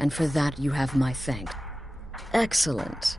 and for that you have my thanks. Excellent.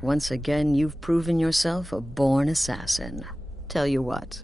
Once again, you've proven yourself a born assassin. Tell you what,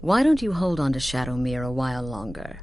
why don't you hold on to Shadowmere a while longer?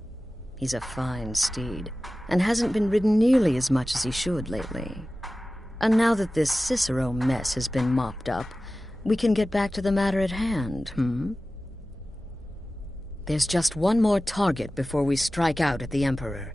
He's a fine steed, and hasn't been ridden nearly as much as he should lately. And now that this Cicero mess has been mopped up, we can get back to the matter at hand, There's just one more target before we strike out at the Emperor.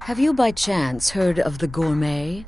Have you by chance heard of the Gourmet?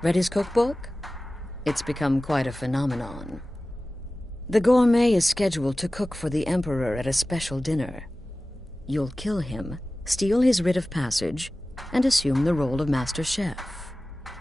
Read his cookbook? It's become quite a phenomenon. The Gourmet is scheduled to cook for the Emperor at a special dinner. You'll kill him, steal his writ of passage, and assume the role of Master Chef.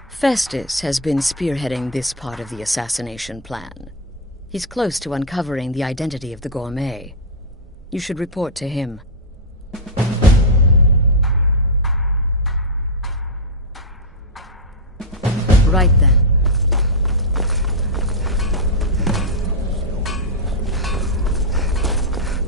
Festus has been spearheading this part of the assassination plan. He's close to uncovering the identity of the Gourmet. You should report to him. Right then.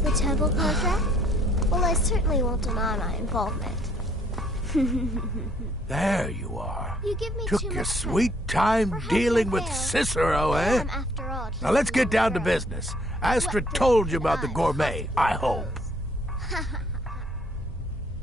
The temple contract? Well, I certainly won't deny my involvement. There you are. You give me Took too your much sweet credit. time Perhaps dealing I with failed. Cicero, I eh? am, after all, just Now let's a get down to young girl. business. Astrid What told you good about the I Gourmet, possibly I hope.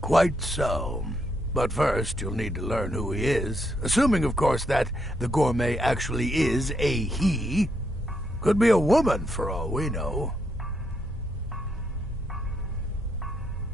Quite so. But first, you'll need to learn who he is. Assuming, of course, that the Gourmet actually is a he. Could be a woman, for all we know.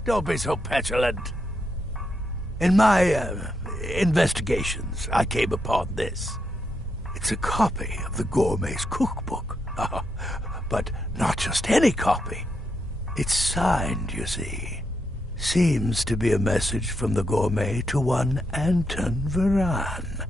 Don't be so petulant. In my investigations, I came upon this. It's a copy of the Gourmet's cookbook. But not just any copy. It's signed, you see. Seems to be a message from the Gourmet to one Anton Varan.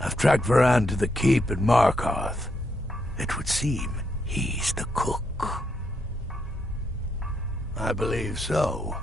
I've tracked Varan to the keep in Markarth. It would seem he's the cook. I believe so.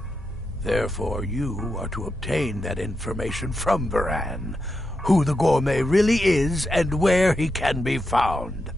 Therefore, you are to obtain that information from Varan, who the Gourmet really is and where he can be found.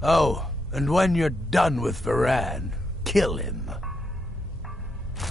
Oh, and when you're done with Varan, kill him.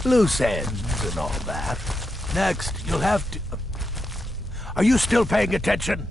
Loose ends and all that. Next, you'll have to... Are you still paying attention?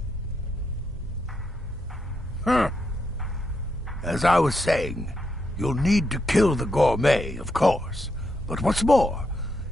As I was saying, you'll need to kill the Gourmet, of course. But what's more,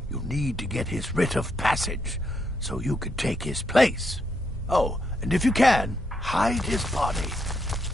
you'll need to get his writ of passage, so you can take his place. Oh, and if you can, hide his body.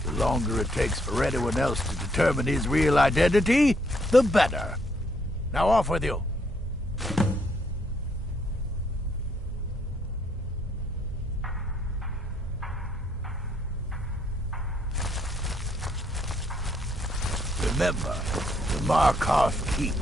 The longer it takes for anyone else to determine his real identity, the better. Now off with you. Remember, the Markarth Keep.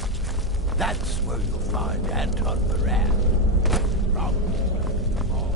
That's where you'll find Anton Varan. Probably all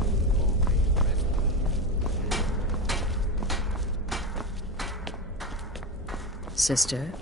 Sister?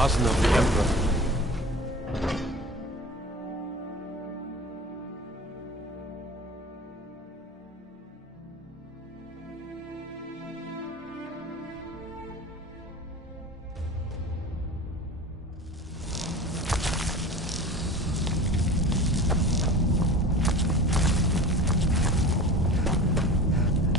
Cousin of the Emperor.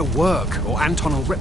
to work, or Anton will rip...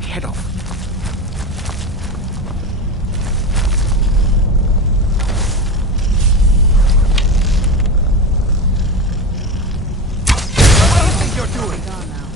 Head off. What do you think you're doing? Gone now.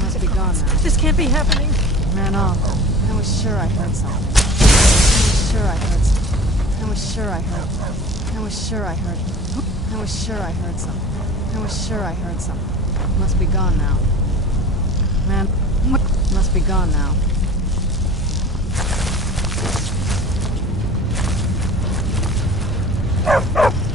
Must be gone now. This can't be happening. Ran off. I was sure I heard something. I was sure I heard something. I was sure I heard. I was sure I heard. I was sure I heard something. I was sure I heard something. Must be gone now. Man, must be gone now.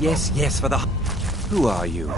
Yes, yes, for the... Who are you?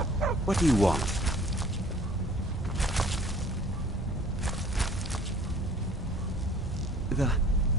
What do you want?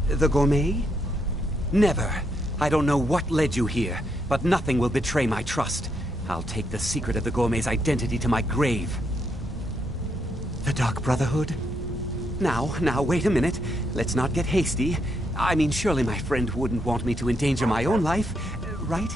The gourmet? Never. I don't know what led you here, but nothing will betray my trust. I'll take the secret of the gourmet's identity to my grave. The Dark Brotherhood? Now, wait a minute. Let's not get hasty. I mean, surely my friend wouldn't want me to endanger my own life, right?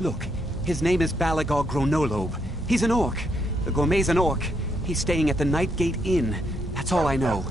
Look, his name is Balagog Gronolobe. He's an orc. The gourmet's an orc. He's staying at the Nightgate Inn. That's all I know.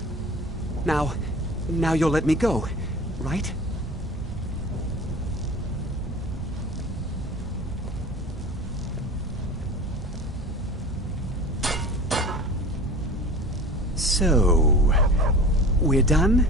Now you'll let me go, right? So, we're done?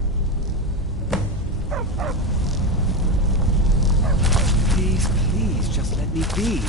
Please, please, just let me be.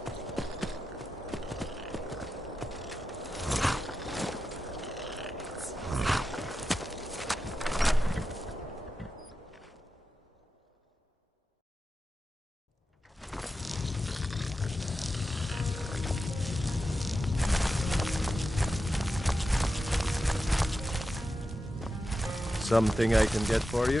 Something I can get for you?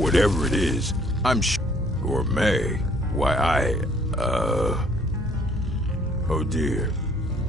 Whatever it is, I'm gourmet. Why, Oh dear.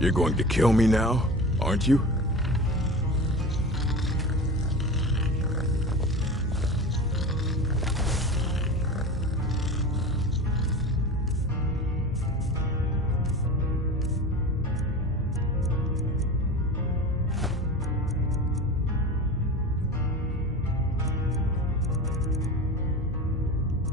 You're going to kill me now, aren't you?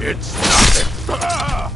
It's nothing. Ah!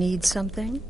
Need something?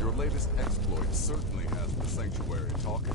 Your latest exploit certainly has the sanctuary talking.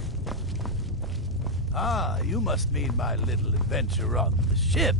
Ah, you must mean my little adventure on the ship.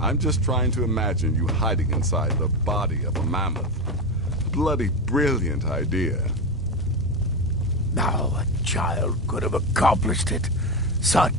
I'm just trying to imagine you hiding inside the body of a mammoth. Bloody brilliant idea. Now a child could have accomplished it. Son.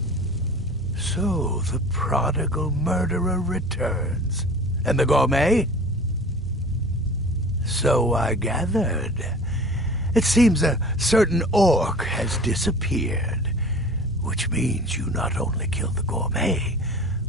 So the prodigal murderer returns. And the gourmet? So I gathered. It seems a certain orc has disappeared. Which means you not only killed the gourmet,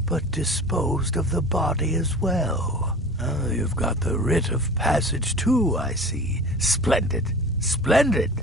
but disposed of the body as well. Oh, you've got the writ of passage too, I see. Splendid. Splendid.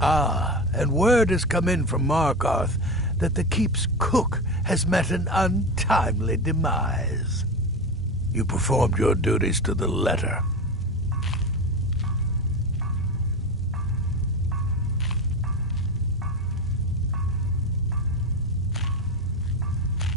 Ah, and word has come in from Markarth that the keep's cook has met an untimely demise. You performed your duties to the letter.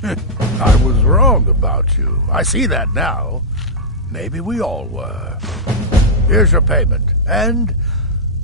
I was wrong about you. I see that now. Maybe we all were. Here's your payment, and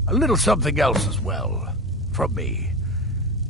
a little something else as well, from me.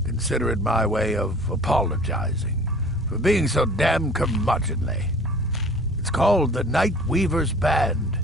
Consider it my way of apologizing for being so damn curmudgeonly. It's called the Night Weaver's Band.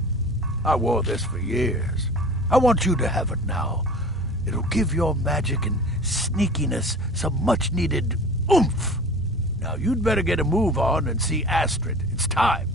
I wore this for years. I want you to have it now. It'll give your magic and sneakiness some much-needed oomph. Now, you'd better get a move on and see Astrid. It's time.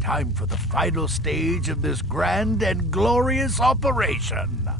Time for the final stage of this grand and glorious operation.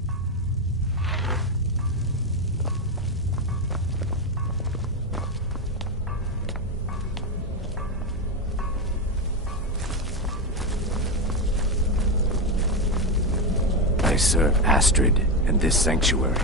I serve Astrid and this sanctuary.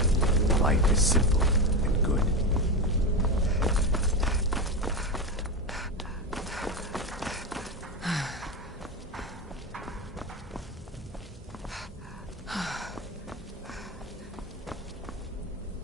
Life is simple and good.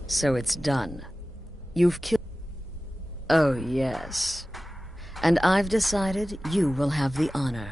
So it's done. You've killed... Oh, yes. And I've decided you will have the honor.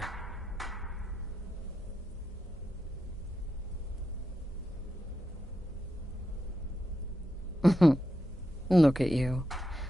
Look at you.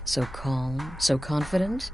So calm, so confident.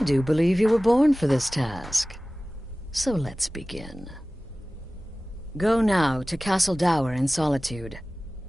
I do believe you were born for this task. So let's begin. Go now to Castle Dower in Solitude.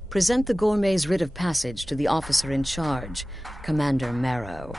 Present the gourmet's writ of passage to the officer in charge, Commander Marrow.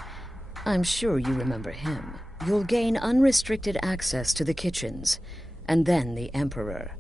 I'm sure you remember him. You'll gain unrestricted access to the kitchens, and then the Emperor.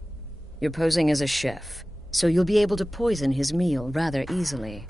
You're posing as a chef, so you'll be able to poison his meal rather easily.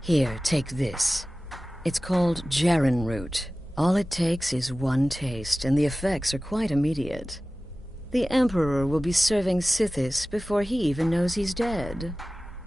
Here, take this. It's called Jaren root. All it takes is one taste, and the effects are quite immediate. The Emperor will be serving Sithis before he even knows he's dead.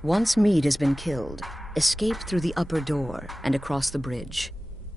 Once Mead has been killed, escape through the upper door and across the bridge.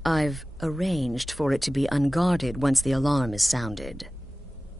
I've arranged for it to be unguarded once the alarm is sounded.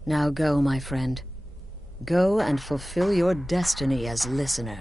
Now go, my friend. Go and fulfill your destiny as listener.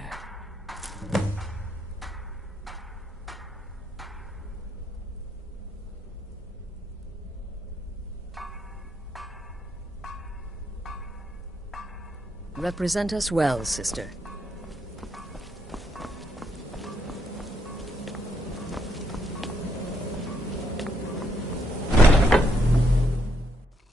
Represent us well, sister.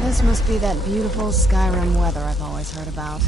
This must be that beautiful Skyrim weather I've always heard about.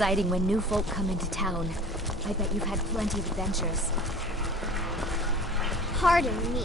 exciting when new folk come into town. I bet you've had plenty of adventures. Pardon me.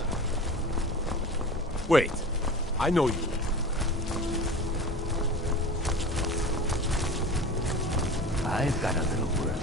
Wait, I know you. I've got a little word.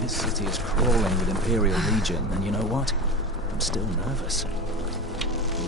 This city is crawling with Imperial Legion, and you know what? I'm still nervous.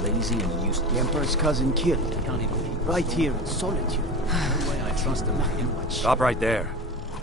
Lazy and used. The Emperor's cousin killed. Can't even right here in solitude. No way I trust him that much. Stop right there.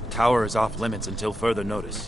The tower is off limits until further notice.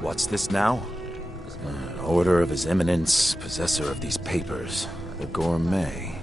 What's this now? An order of His Eminence, possessor of these papers. The Gourmet.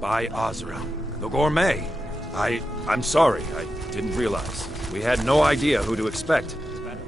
By Ozra. The Gourmet! I'm sorry. I didn't realize. We had no idea who to expect.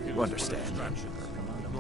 You understand.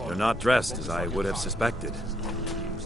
They're not dressed as I would have suspected.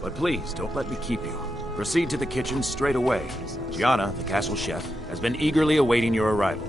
But please, don't let me keep you. Proceed to the kitchen straight away. Gianna, the castle chef, has been eagerly awaiting your arrival.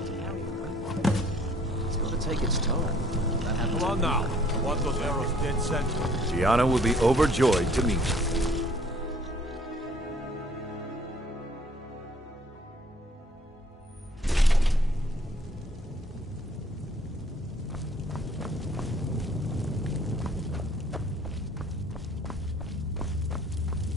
It's got to take its toll. Come on now. I want those arrows dead center. Gianna will be overjoyed to meet you.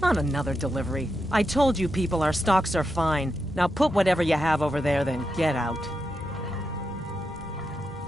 Not another delivery. I told you people our stocks are fine. Now put whatever you have over there, then get out.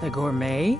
The Gourmet?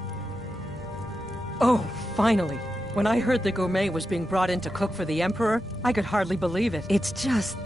Oh, finally. When I heard the Gourmet was being brought in to cook for the Emperor, I could hardly believe it. It's just...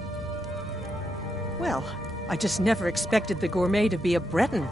Well, I just never expected the Gourmet to be a Breton.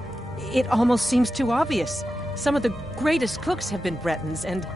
It almost seems too obvious. Some of the greatest cooks have been Bretons, and...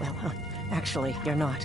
Well, actually, you're not.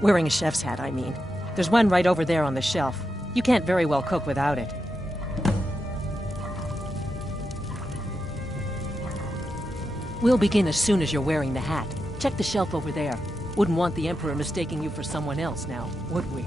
Wearing a chef's hat, I mean. There's one right over there on the shelf. You can't very well cook without it. We'll begin as soon as you're wearing the hat. Check the shelf over there. Wouldn't want the Emperor mistaking you for someone else now, would we?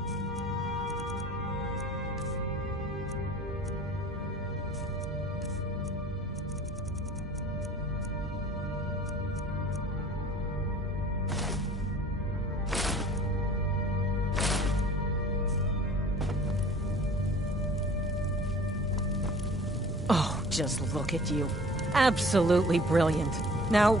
Just look at you. Absolutely brilliant. Now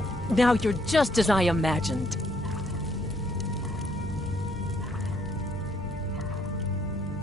you're just as I imagined.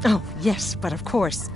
Oh, yes, but of course.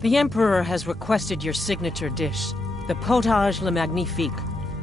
The Emperor has requested your signature dish, the potage le magnifique.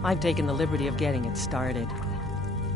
I've taken the liberty of getting it started.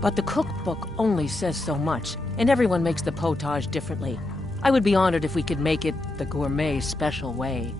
But the cookbook only says so much, and everyone makes the potage differently. I would be honored if we could make it the Gourmet special way.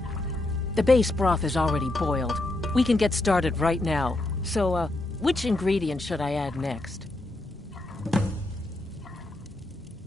The base broth is already boiled. We can get started right now. So, which ingredient should I add next?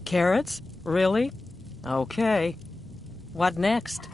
Carrots? Really? Okay. What next?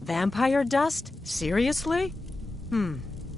Vampire dust? Seriously?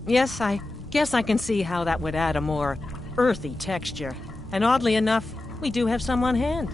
Yes, I guess I can see how that would add a more earthy texture. And oddly enough, we do have some on hand.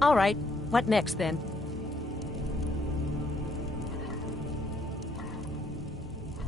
All right. What next, then?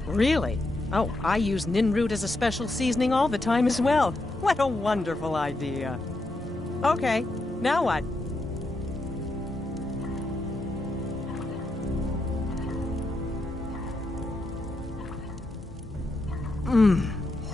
Really? Oh, I use ninroot as a special seasoning all the time as well. What a wonderful idea. Okay, now what?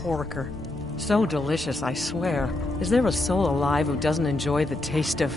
Horker. So delicious, I swear. Is there a soul alive who doesn't enjoy the taste of...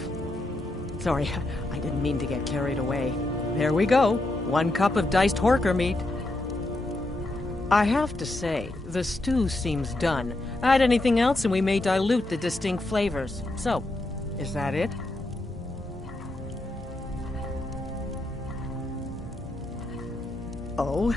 Sorry, I didn't mean to get carried away. There we go. 1 cup of diced horker meat. I have to say, the stew seems done. Add anything else and we may dilute the distinct flavors. So, is that it? Oh?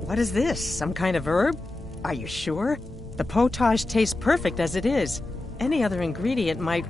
What is this? Some kind of herb? Are you sure? The potage tastes perfect as it is. Any other ingredient might...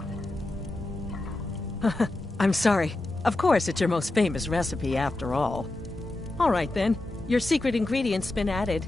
I'm sorry. Of course, it's your most famous recipe, after all. All right, then. Your secret ingredient's been added.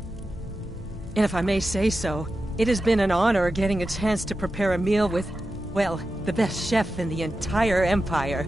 And if I may say so, it has been an honor getting a chance to prepare a meal with, well, the best chef in the entire Empire.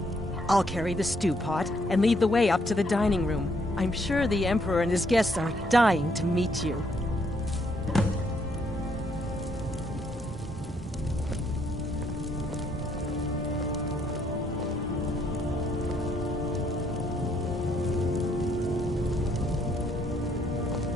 I'll carry the stew pot and lead the way up to the dining room. I'm sure the Emperor and his guests are dying to meet you.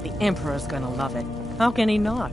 The Emperor's gonna love it. How can he not?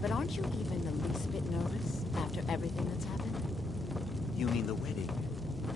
But aren't you even the least bit nervous after everything that's happened? You mean the wedding?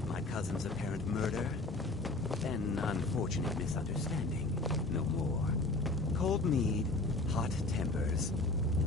My cousin's apparent murder? An unfortunate misunderstanding. No more. Cold mead, hot tempers.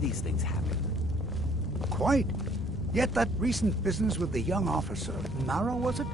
These things happen. Quite. Yet that recent business with the young officer, Mara, was it?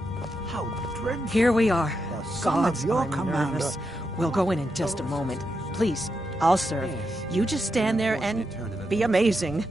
How dreadful. Here we are. The son Gods, of your I'm commander. nervous. We'll go in just a moment. Please, I'll serve. You just stand there and be amazing.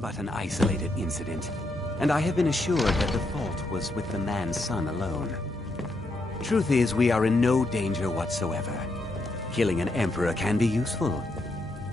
But an isolated incident. And I have been assured that the fault was with the man's son alone. Truth is, we are in no danger whatsoever. Killing an emperor can be useful.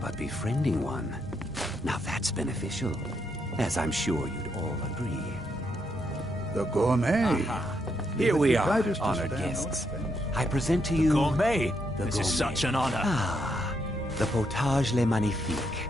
But befriending one, now that's beneficial. As I'm sure you'd all agree. The gourmet. Here we are, honored guests. I present to you... Gourmet! The This gourmet. is such an honor. The potage le magnifique.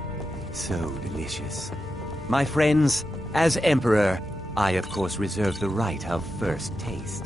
So delicious. My friends, as Emperor, I of course reserve the right of first taste.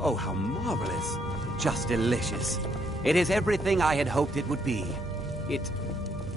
Oh, how marvelous. Just delicious. It is everything I had hoped it would be. Keep it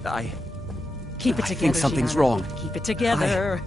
I together, think something's Gianna. wrong. Keep it together.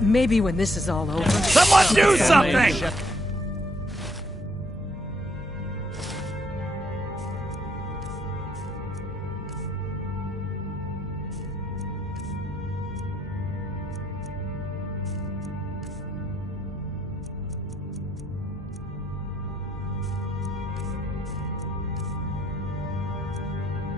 Maybe when this is all over... Someone do something!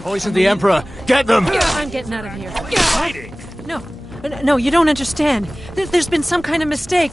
Poison the Emperor! Get them! I'm getting out of here. Hiding! No, you don't understand. There's been some kind of mistake.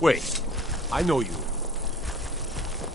Wait, I know you.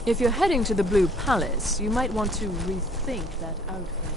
If you're heading to the Blue Palace, you might want to rethink that outfit.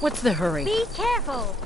What's the hurry? Be careful!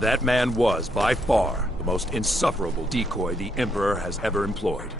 That man was, by far, the most insufferable decoy the Emperor has ever employed.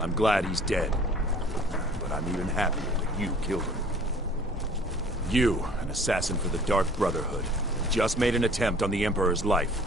I'm glad he's dead. But I'm even happier that you killed him. You, an assassin for the Dark Brotherhood, just made an attempt on the Emperor's life.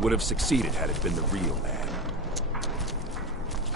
Would have succeeded had it been the real man.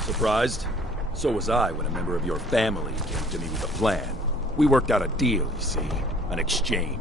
Surprised? So was I when a member of your family came to me with a plan. We worked out a deal, you see. An exchange.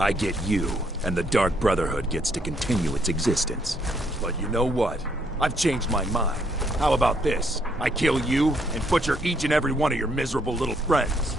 I get you, and the Dark Brotherhood gets to continue its existence. But you know what? I've changed my mind. How about this? I kill you, and butcher each and every one of your miserable little friends.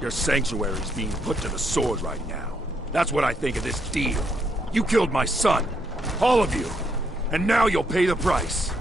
Your sanctuary's being put to the sword right now. That's what I think of this deal. You killed my son. All of you. And now you'll pay the price.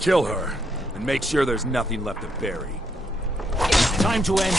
Kill her, and make sure there's nothing left to bury. Time to end.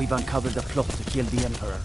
We've uncovered the plot to kill the Emperor.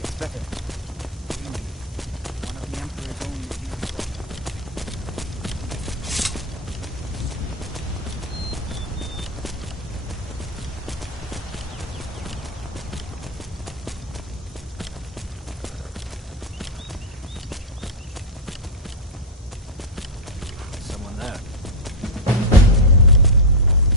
It's better. Really, one of the Emperor's own Someone there.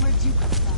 Where'd you come from?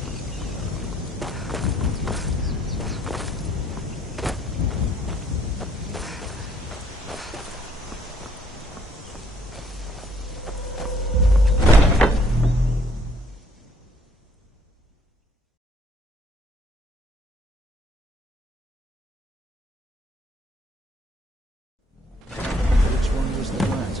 Which one was the last?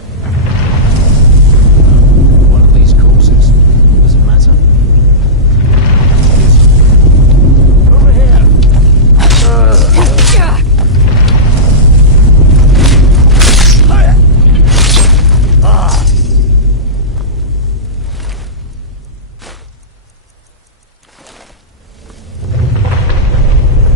One of these courses. Does it matter? Over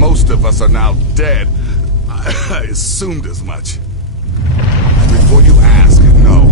most of us are now dead, I assumed as much. Before you ask, no,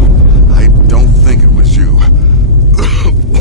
I don't think it was you.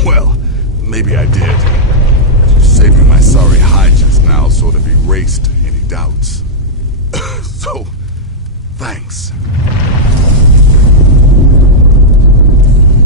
Well, maybe I did. You saving my sorry hide just now sort of erased any doubts. So, thanks.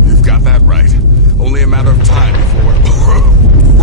You've got that right. Only a matter of time before we're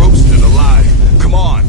roasted alive. Come on.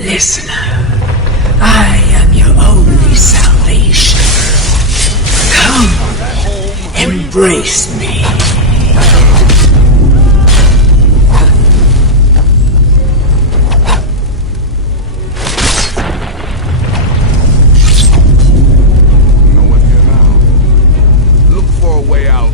Listener, I am your only salvation. Come, embrace me. No one here now. Look for a way out.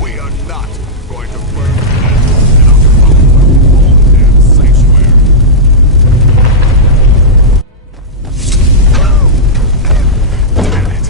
We are not going to burn in our own damn sanctuary. Damn it.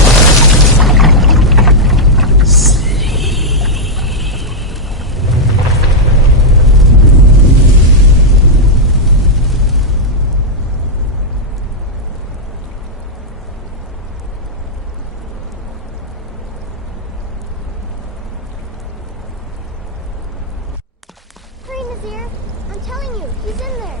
Hurry, Nazir. I'm telling you, he's in there.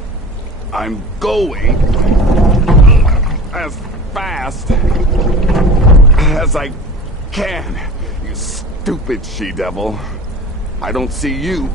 I'm going as fast as I can, you stupid she-devil. I don't see you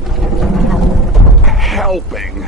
helping.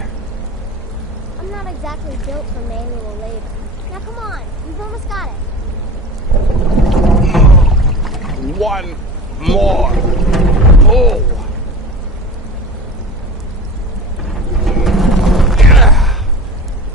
I'm not exactly built for manual labor. Now come on, we've almost got it. One more pull.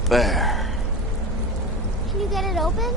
There. Can you get it open?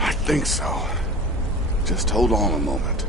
I think so. Just hold on a moment.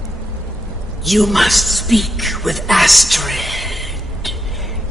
You must speak with Astrid.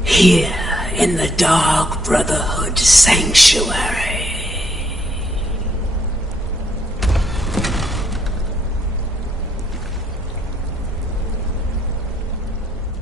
Here in the Dark Brotherhood Sanctuary.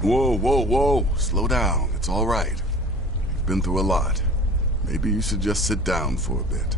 Whoa, whoa, whoa. Slow down. It's all right. You've been through a lot. Maybe you should just sit down for a bit.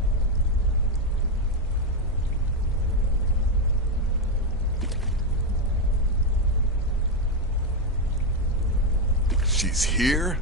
She's here?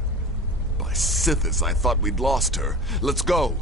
By Sithis, I thought we'd lost her. Let's go.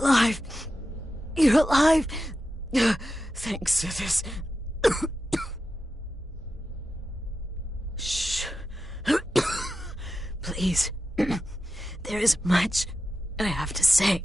Alive. You're alive. Thanks to this. Shh. Please. There is much I have to say.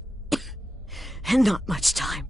And not much time.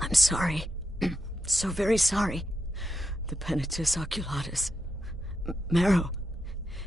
I'm sorry. So very sorry. The Penitus Oculatus. Marrow.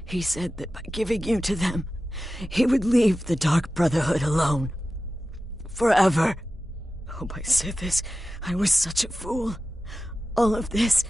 He said that by giving you to them, he would leave the Dark Brotherhood alone. Forever. Oh, by Sithis, I was such a fool. All of this,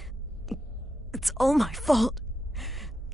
it's all my fault.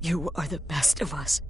You are the best of us,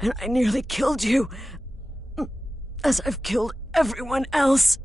and I nearly killed you, as I've killed everyone else.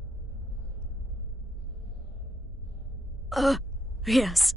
Yes,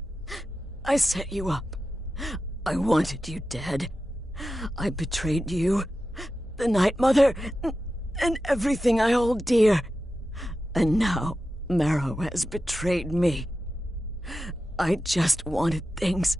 I set you up. I wanted you dead. I betrayed you, the Night Mother, and everything I hold dear. And now Marrow has betrayed me. I just wanted things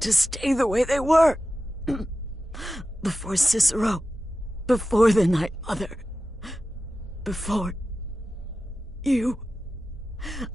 to stay the way they were. Before Cicero, before the Night Mother, before you.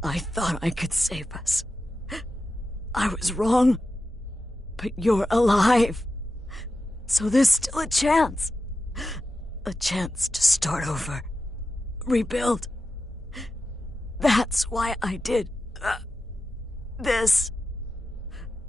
I thought I could save us. I was wrong, but you're alive. So there's still a chance. A chance to start over. Rebuild. That's why I did this.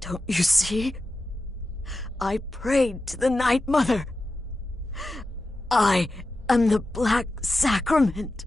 Don't you see? I prayed to the Night Mother. I am the Black Sacrament.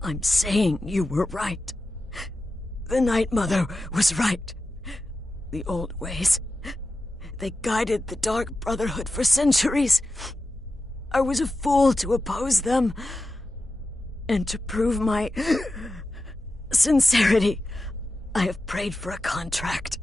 I'm saying you were right. The Night Mother was right. The old ways, they guided the Dark Brotherhood for centuries. I was a fool to oppose them. And to prove my sincerity, I have prayed for a contract.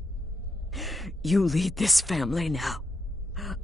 You lead this family now.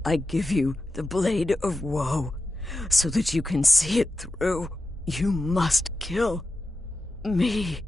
I give you the Blade of Woe, so that you can see it through. You must kill me.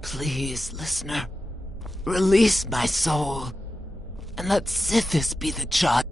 Please, listener, release my soul, and let Sithis be the judge.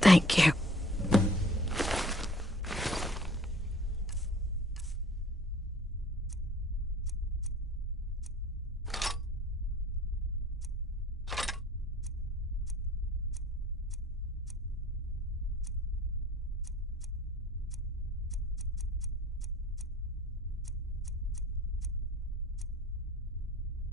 Thank you.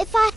If I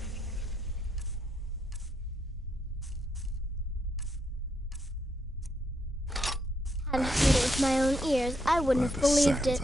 hadn't heard it with my own ears, I wouldn't have believed it.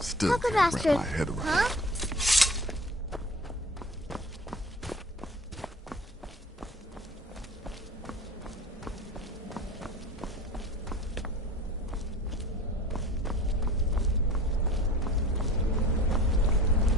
Still Talk can't about wrap my head around. huh?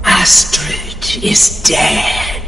Astrid is dead.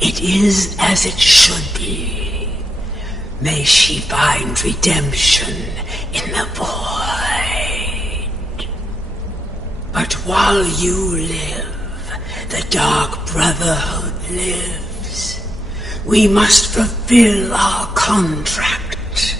It is as it should be. May she find redemption in the void. But while you live, the Dark Brotherhood lives. We must fulfill our contract.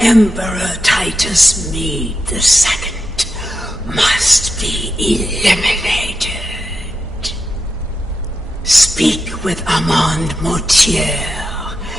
Emperor Titus Mede II must be eliminated. Speak with Armand Mortier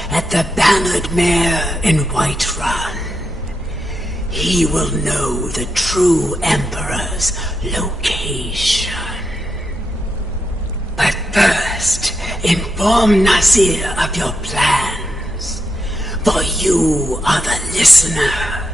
at the Bannered Mare in Whiterun. He will know the true Emperor's location. But first, inform Nazir of your plans, for you are the listener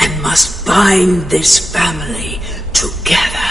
and must bind this family together.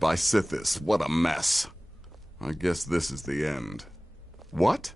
By Sithis, what a mess. I guess this is the end. What?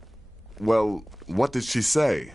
Well, what did she say?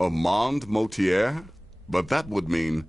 Armand Mortier? But that would mean...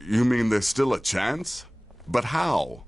You mean there's still a chance? But how?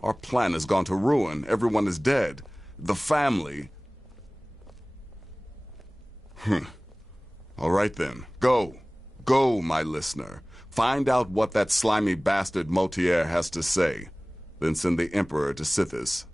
Our plan has gone to ruin. Everyone is dead. The family... All right then. Go. Go, my listener. Find out what that slimy bastard Mortier has to say. Then send the Emperor to Sithis.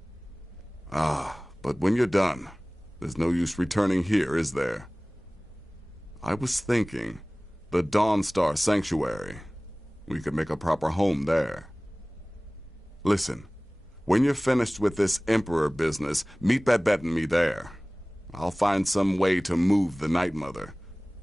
But when you're done, there's no use returning here, is there? I was thinking, the Dawnstar Sanctuary. We could make a proper home there. Listen, when you're finished with this Emperor business, meet Babette and me there. I'll find some way to move the Night Mother.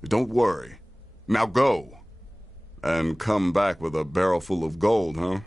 Don't worry. Now go. And come back with a barrel full of gold, huh?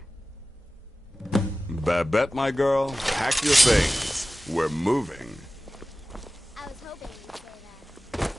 Babette, my girl, pack your things. We're moving. I was hoping you'd say that.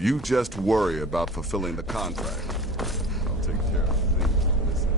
You just worry about fulfilling the contract. I'll take care of things. Listen.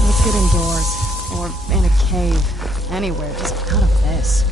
Let's get indoors. Or in a cave. Anywhere, just out of this.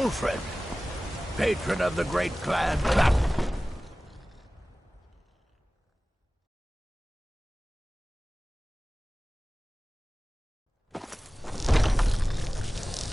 old friend, patron of the great clan.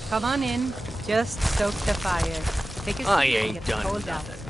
Come on in. Just stoke the fire. Take a seat I and ain't get done cold out. nothing.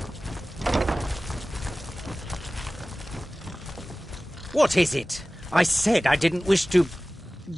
What is it? I said I didn't wish to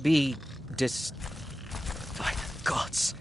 be By the gods.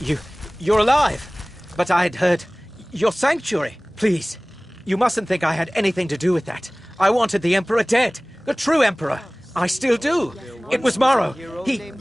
You're alive! But I'd heard your sanctuary. Please, you mustn't think I had anything to do with that. I wanted the Emperor dead. The true Emperor. I still do. It was Morrow. He...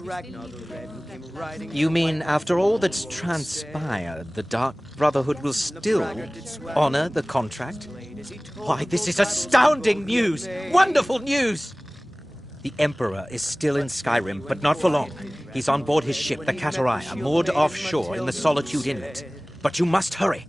You mean after all that's transpired, the Dark Brotherhood will still honor the contract? Why, this is astounding news! Wonderful news! The Emperor is still in Skyrim, but not for long. He's on board his ship, the Kataraya, moored offshore in the Solitude Inlet. But you must hurry.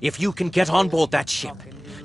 If you can get on board that ship,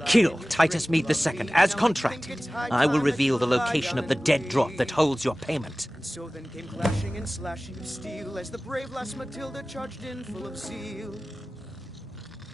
kill Titus Mead II, as contracted, I will reveal the location of the dead drop that holds your payment. And so then came clashing and slashing of steel as the brave lass Matilda charged in full of zeal.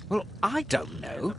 Well, I don't know.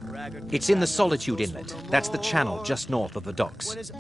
It's in the Solitude Inlet. That's the channel just north of the docks.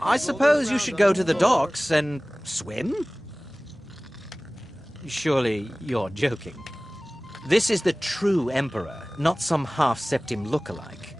I suppose you should go to the docks and swim? Surely you're joking. This is the true Emperor, not some half-septim lookalike.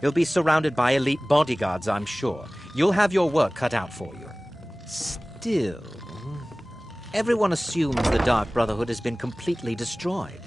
He'll be surrounded by elite bodyguards, I'm sure. You'll have your work cut out for you. Still, everyone assumes the Dark Brotherhood has been completely destroyed.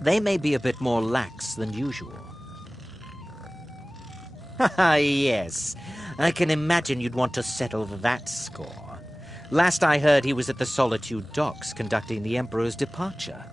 They may be a bit more lax than usual. Haha, yes. I can imagine you'd want to settle that score. Last I heard, he was at the Solitude docks conducting the Emperor's departure.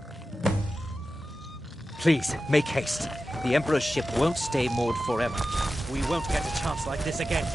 Please, make haste. The Emperor's ship won't stay moored forever. We won't get a chance like this again.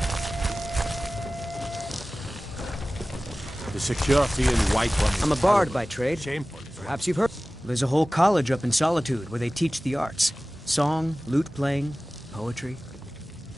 The security in White One. I'm a bard by trade. Shameful. Perhaps you've heard. There's a whole college up in Solitude where they teach the arts. Song, lute playing, poetry.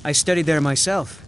I studied there myself.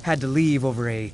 Had to leave over a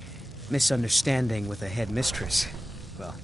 misunderstanding with a head mistress. Well,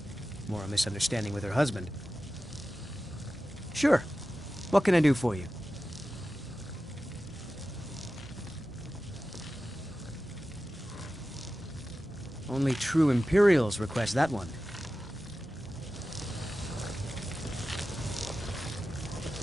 more a misunderstanding with her husband. Sure. What can I do for you? Only true Imperials request that one.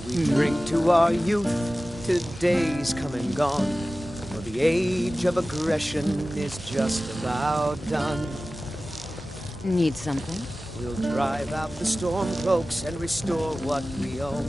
We drink to our youth, to days come and gone, for the age of aggression is just about done. Need something? We'll drive out the storm cloaks and restore what we own.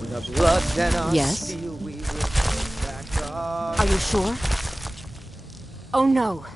With our blood and our steel, we will take back our... Are you sure? Oh no.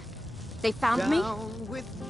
They found me?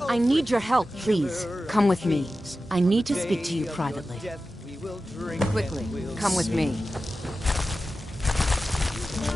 I need your help, please. Come with me. I need to speak to you privately. Quickly, come with me.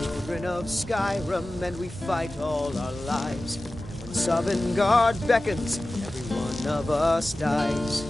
Children of Skyrim, and we fight all our lives. When Sovngarde beckons, every one of us dies.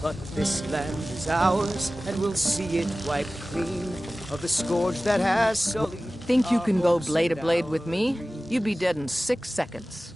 But this land is ours, and we'll see it wiped clean of the scourge that has sullied. Think you can go blade to blade with me? You'd be dead in 6 seconds.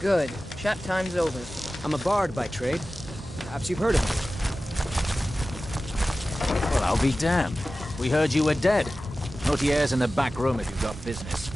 Good. Chat time's over. I'm a bard by trade. Perhaps you've heard of me. Well, I'll be damned. We heard you were dead. Notier's in the back room if you've got business.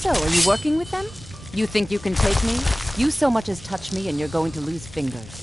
So, are you working with them? You think you can take me? You so much as touch me and you're going to lose fingers.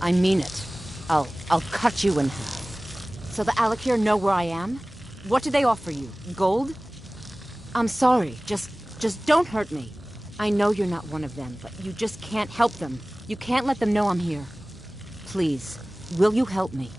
I mean it. I'll cut you in half. So the Alakir know where I am? What do they offer you? Gold? I'm sorry. Just don't hurt me. I know you're not one of them, but you just can't help them. You can't let them know I'm here. Please, will you help me?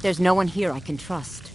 There's no one here I can trust.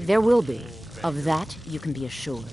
There will be. Of that, you can be assured.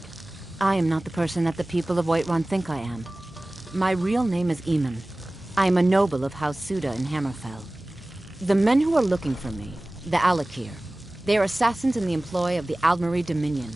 I am not the person that the people of Whiterun think I am. My real name is Eamon. I am a noble of House Suda in Hammerfell. The men who are looking for me, the Alakir, they are assassins in the employ of the Aldmeri Dominion.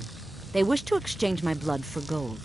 They wish to exchange my blood for gold.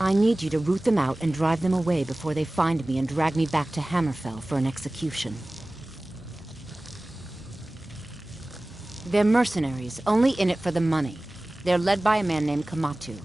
I need you to root them out and drive them away before they find me and drag me back to Hammerfell for an execution. They're mercenaries, only in it for the money. They're led by a man named Kamatu.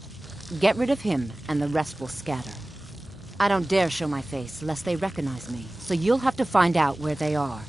Get rid of him, and the rest will scatter. I don't dare show my face, lest they recognize me, so you'll have to find out where they are.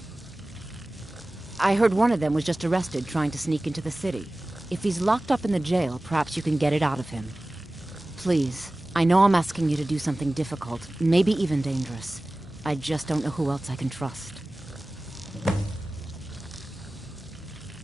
I heard one of them was just arrested trying to sneak into the city. If he's locked up in the jail, perhaps you can get it out of him. Please, I know I'm asking you to do something difficult, maybe even dangerous. I just don't know who else I can trust.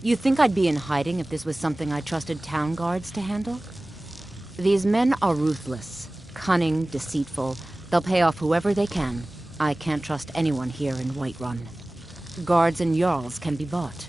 You think I'd be in hiding if this was something I trusted town guards to handle? These men are ruthless, cunning, deceitful. They'll pay off whoever they can. I can't trust anyone here in Whiterun. Guards and Jarls can be bought.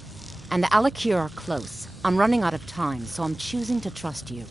And the Alakir are close. I'm running out of time, so I'm choosing to trust you.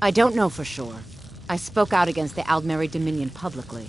I don't know for sure. I spoke out against the Aldmeri Dominion publicly.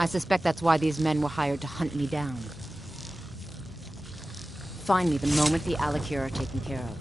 I suspect that's why these men were hired to hunt me down. Find me the moment the Alakir are taken care of.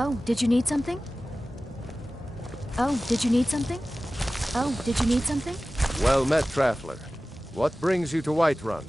Oh, did you need something? Oh, did you need something? Oh, did you need something? Well met, Traveler. What brings you to Whiterun?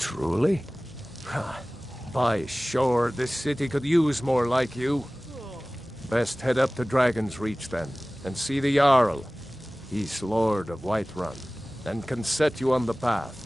Truly? By sure, this city could use more like you. Best head up to Dragon's Reach then, and see the Jarl. He's Lord of Whiterun, and can set you on the path.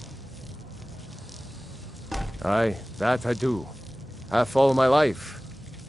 Aye, that I do. Half all my life.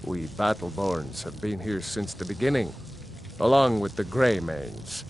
We Battleborns have been here since the beginning, along with the Greymanes.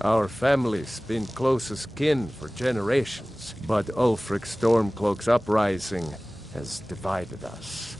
Our family's been close as kin for generations, but Ulfric Stormcloak's uprising has divided us.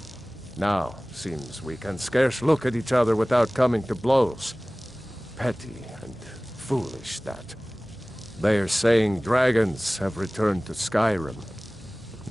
Now, seems we can scarce look at each other without coming to blows. Petty and foolish, that. They are saying dragons have returned to Skyrim.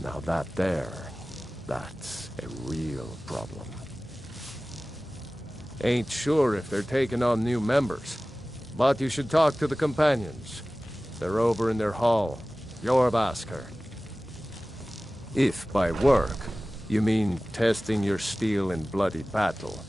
Now that's a real problem. Ain't sure if they're taking on new members, but you should talk to the companions. They're over in their hall. Jorvaskr. If by work, you mean testing your steel in bloody battle.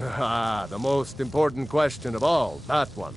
Ah, the most important question of all, that one.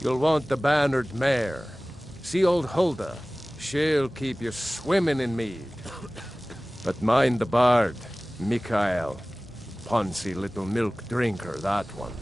You'll want the bannered mare. See old Hulda. She'll keep you swimming in mead. But mind the bard, Mikael. Poncy little milk drinker, that one.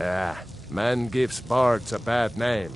Ah, man gives bards a bad name.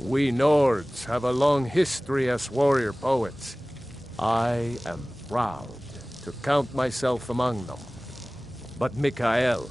We Nords have a long history as warrior poets. I am proud to count myself among them. But Mikael,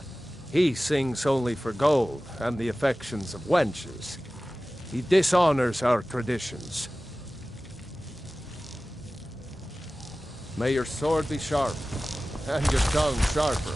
he sings only for gold and the affections of wenches. He dishonors our traditions. May your sword be sharp, and your tongue sharper.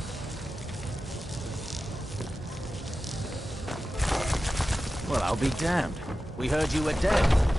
Well, I'll be damned. We heard you were dead.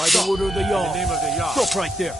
By the order of the Jarl. In the name of the Jarl. Stop right there.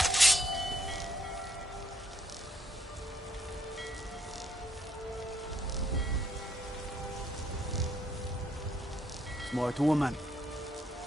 Smart woman.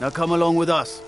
Now come along with us.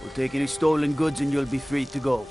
We'll take any stolen goods and you'll be free to go.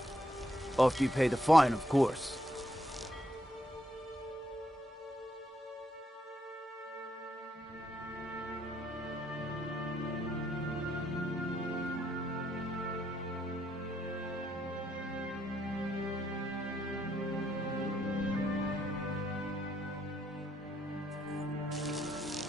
After you pay the fine, of course.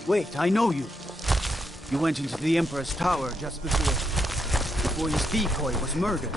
Wait, I know you. You went into the Emperor's tower just before his decoy was murdered.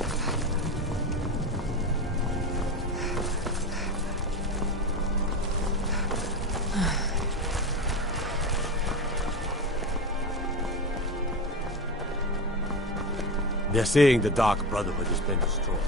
They're saying the Dark Brotherhood has been destroyed.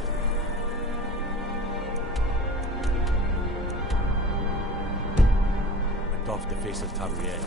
Wiped off the face of Tamriel.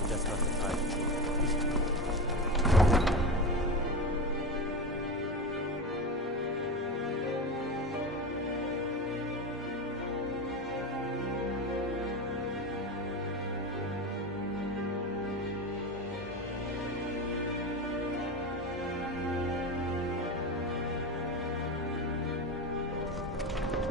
But that's not the time.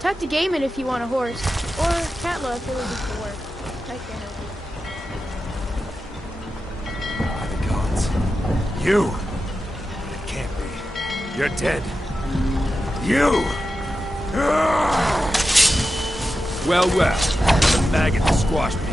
Talk to Gaiman if you want a horse, or Katla if you're looking for work. I can help The gods. You! It can't be. You're dead. You! Well, well. The maggot squashed me.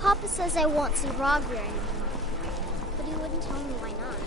Papa says I won't see Rogger anymore, but he wouldn't tell me why not.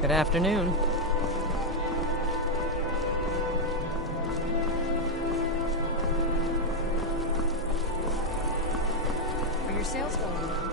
Good afternoon. Are your sales going well?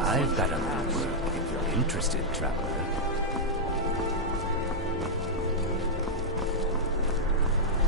I've got a little work if you're interested, traveler.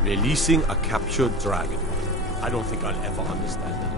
Releasing a captured dragon. I don't think I'll ever understand that.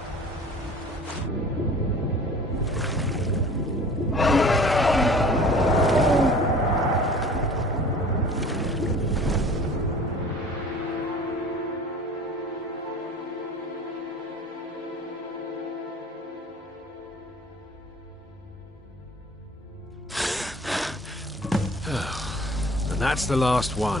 that's the last one.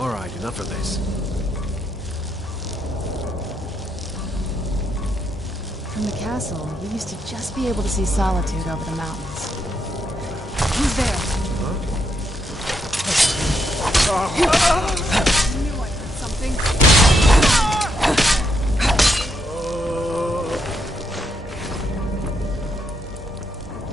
Alright, enough of this. From the castle, we used to just be able to see Solitude over the mountains. Who's there? I knew I heard something.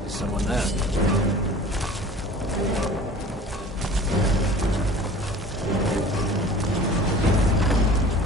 There's someone there.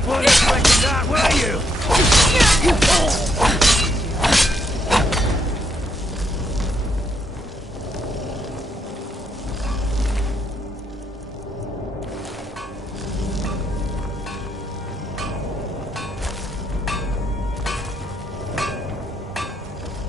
What expecting that, were you?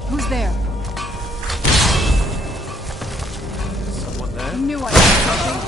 Who's there? Someone there? I knew I heard something.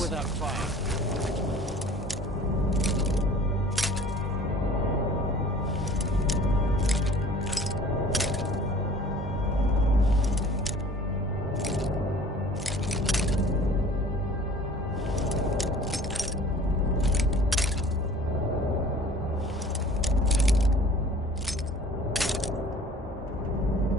Without fire.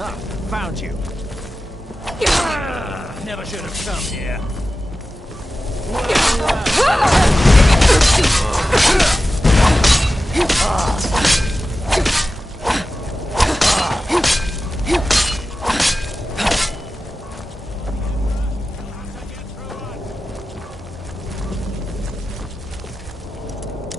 Ah, found you. Never should have come here.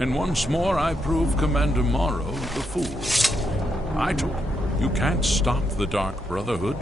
And once more I prove Commander Morrow the fool. I told him, you can't stop the Dark Brotherhood.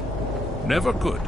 Never could.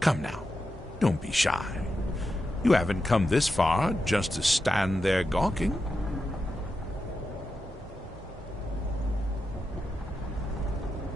Come now, don't be shy. You haven't come this far just to stand there gawking.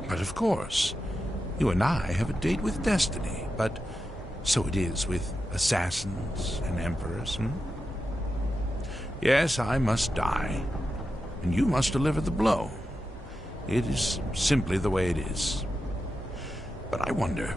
But of course, you and I have a date with destiny, but so it is with assassins and emperors, Yes, I must die, and you must deliver the blow. It is simply the way it is. But I wonder,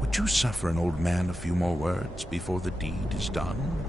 would you suffer an old man a few more words before the deed is done?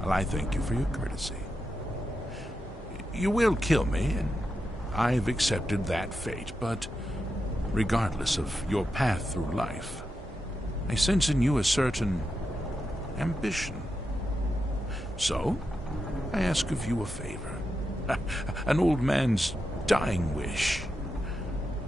Well, I thank you for your courtesy. You will kill me, and I've accepted that fate, but regardless of your path through life, I sense in you a certain ambition. So, I ask of you a favor. An old man's dying wish.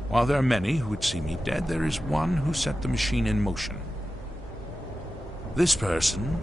While there are many who would see me dead, there is one who set the machine in motion. This person,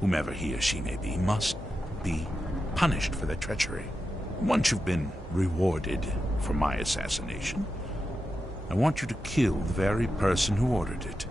whomever he or she may be, must be punished for their treachery. Once you've been rewarded for my assassination, I want you to kill the very person who ordered it.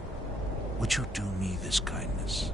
Would you do me this kindness?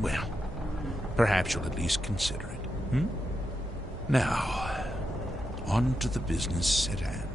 Well, perhaps you'll at least consider it, Now, on to the business at hand.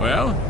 Well?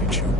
Ain't you?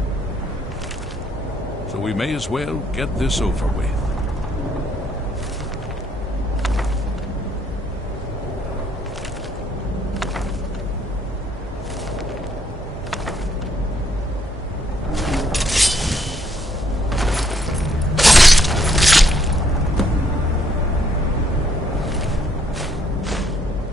So we may as well get this over with.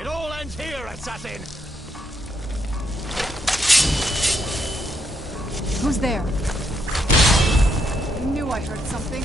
It all ends here, assassin! Who's there? I knew I heard something.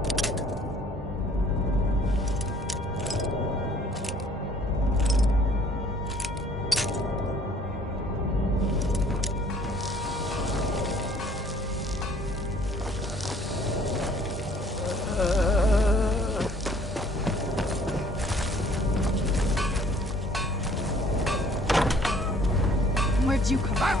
you come on.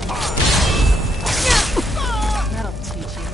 That'll teach you.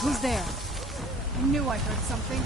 Who's there? I knew I heard something.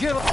Get up!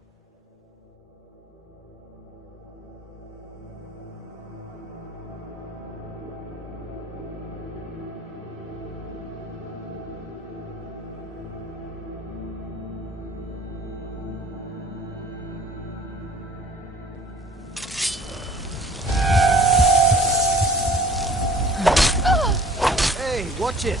Hey, watch it!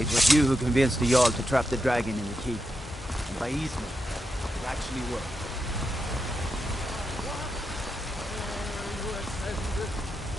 It was you who convinced the Jarl to trap the dragon in the keep. And by easement, it actually worked.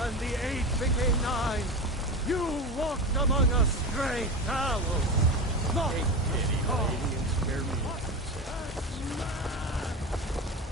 And the 8 became 9. You walked among us, great owls. Not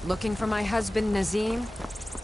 Looking for my husband, Nazim?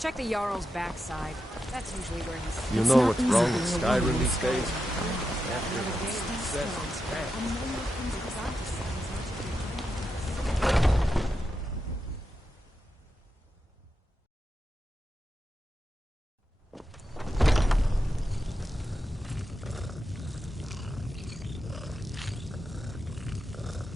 Check the Jarl's backside. That's usually where he's... You know what's wrong with Skyrim these days?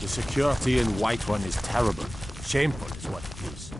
The security in Whiterun is terrible. Shameful is what it is.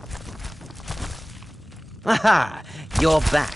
Aha! You're back.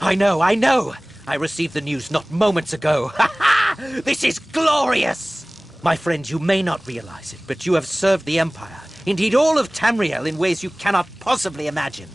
I know! I received the news not moments ago. Ha ha! This is glorious! My friend, you may not realize it, but you have served the Empire, indeed all of Tamriel, in ways you cannot possibly imagine.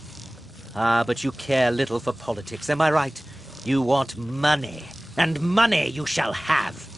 Ah, but you care little for politics, am I right? You want money, and money you shall have.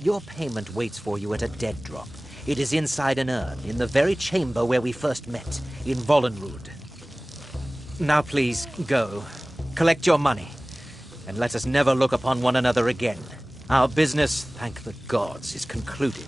Your payment waits for you at a dead drop. It is inside an urn, in the very chamber where we first met, in Vollenrud. Now please, go. Collect your money, and let us never look upon one another again. Our business, thank the gods, is concluded.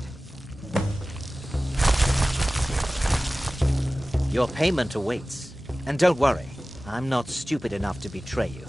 Your payment awaits. And don't worry, I'm not stupid enough to betray you.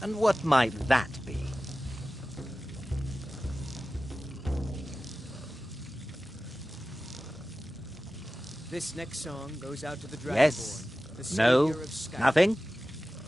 And what might that be? This next song goes out to the Dragonborn. Yes? The No? savior of Skyrim. Nothing?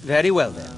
Very well then.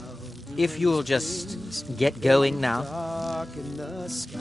If you'll just get going now. Dark in the sky.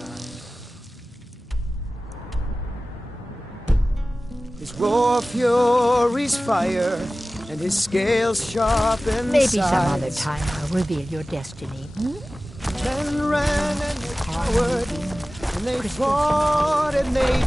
His raw fury's fire, and his scales sharpened. Maybe some other time I'll reveal your destiny. Men ran and they cowered, and they fought and they...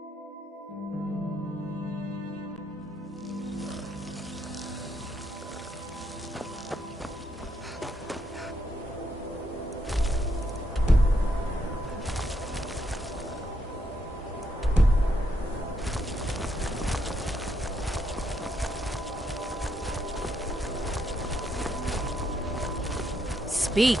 Speak.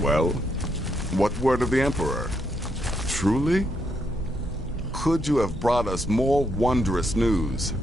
Well, what word of the Emperor? Truly? Could you have brought us more wondrous news?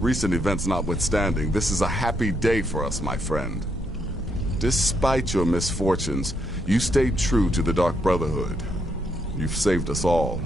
Recent events notwithstanding, this is a happy day for us, my friend. Despite your misfortunes, you stayed true to the Dark Brotherhood. You've saved us all,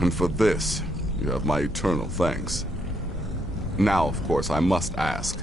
and for this, you have my eternal thanks. Now, of course, I must ask,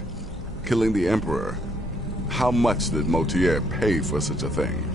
killing the Emperor, how much did Motier pay for such a thing?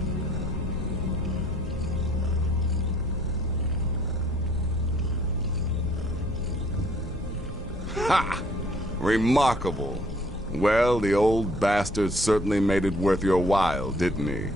Ha! Remarkable. Well, the old bastard certainly made it worth your while, didn't he?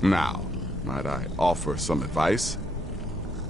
Now, might I offer some advice?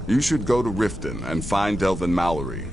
You should go to Riften and find Delvin Mallory.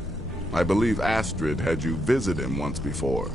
I believe Astrid had you visit him once before.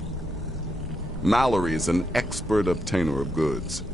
Mallory is an expert obtainer of goods.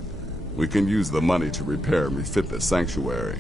We can use the money to repair and refit the sanctuary.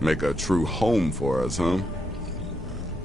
Make a true home for us, huh?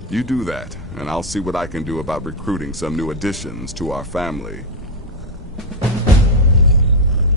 You do that, and I'll see what I can do about recruiting some new additions to our family.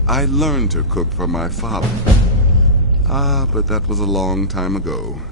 I learned to cook from my father. But that was a long time ago.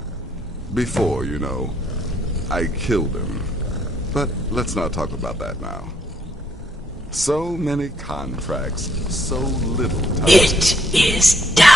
Before, you know, I killed him. But let's not talk about that now. So many contracts, so little time. It is done.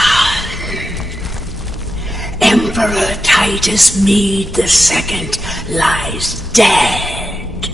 Emperor Titus Mede II lies dead,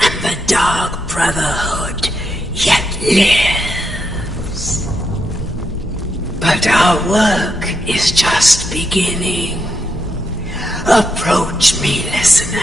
and the Dark Brotherhood yet lives. But our work is just beginning. Approach me, listener,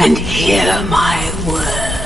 and hear my words.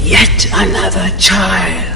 Yet another child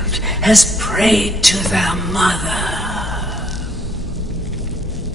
has prayed to their mother.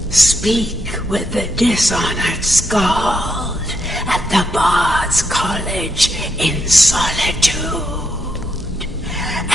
Speak with the dishonored Skald at the Bard's College in solitude.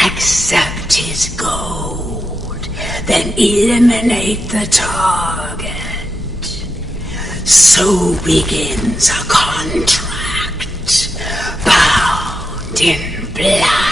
Accept his gold, then eliminate the target. So begins a contract, bound in blood.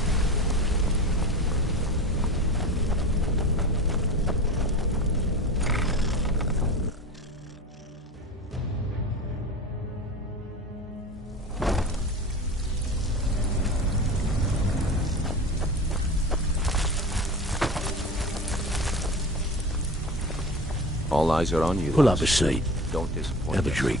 All eyes are on you. Pull up a seat. Don't disappoint Have a us. drink.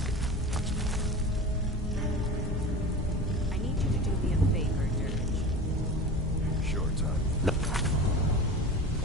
I need you to do me a favor, Dirge. Sure, Todd. No.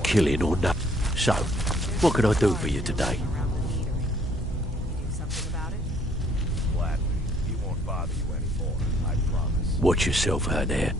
Killing or not. So, what can I do for you today? Gladly. He won't bother you anymore. I promise. Watch yourself out there.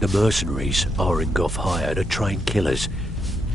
The mercenaries are in Goth hire to train killers.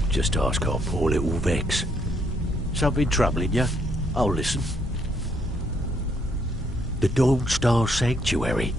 Just ask our poor little Vex. Something troubling you? I'll listen. The Dawn Star Sanctuary.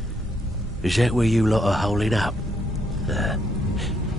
Is that where you lot are holding up?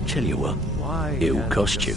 Tell you what, it'll cost you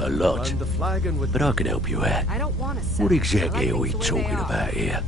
a lot, but I can help you out. I don't want to. What exactly are we talking about here?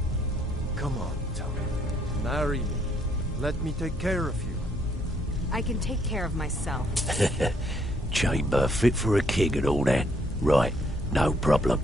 Come on, Tommy. Marry me. Let me take care of you. I can take care of myself. Chamber fit for a king and all that. Right, no problem.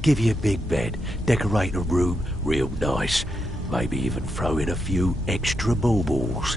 Give you a big bed, decorate a room real nice. Maybe even throw in a few extra baubles.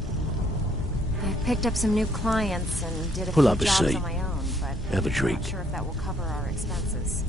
I've picked up some new clients and did a Pull few up a jobs seat. on my own, but Have a I'm drink. not sure if that will cover our expenses.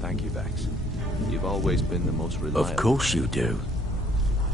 Thank you, Vex. You've always been the most reliable. Of course you do.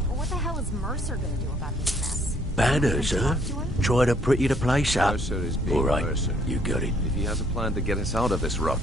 Well, what the hell is Mercer gonna do about this mess? Banners, huh? Trying to pretty the place up. Mercer is being All right, Mercer. you got it. If he has a plan to get us out of this rut,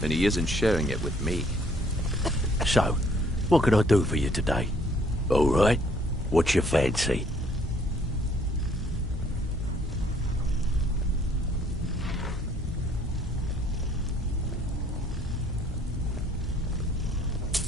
then he isn't sharing it with me. So, what can I do for you today? All right, what's your fancy?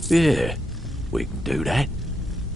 Yeah, we can do that.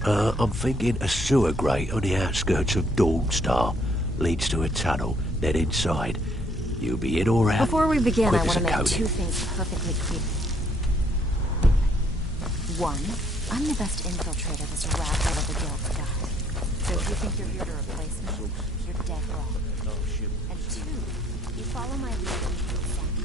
I'm thinking a sewer grate on the outskirts of Dawnstar leads to a tunnel, then inside. You'll be in or out? Before we begin, quick I as want to a make coding. two things perfectly clear. One, I'm the best infiltrator this rat out of the guild's got. So if you think you're here to replace me, you're dead wrong. And two, you follow my lead and do exactly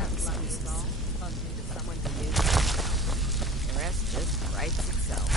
as I say. The rest just writes itself.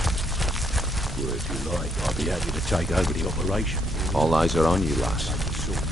Well, if you like, I'll be happy to take over the operation. All eyes are on you, lass.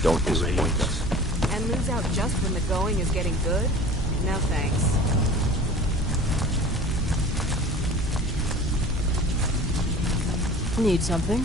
Don't disappoint us. And lose out just when the going is getting good? No thanks. Need something?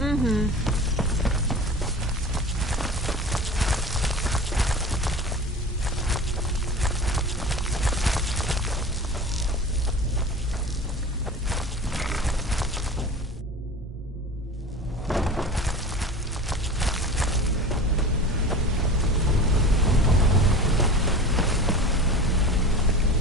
Mm-hmm.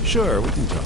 Sure, we can talk.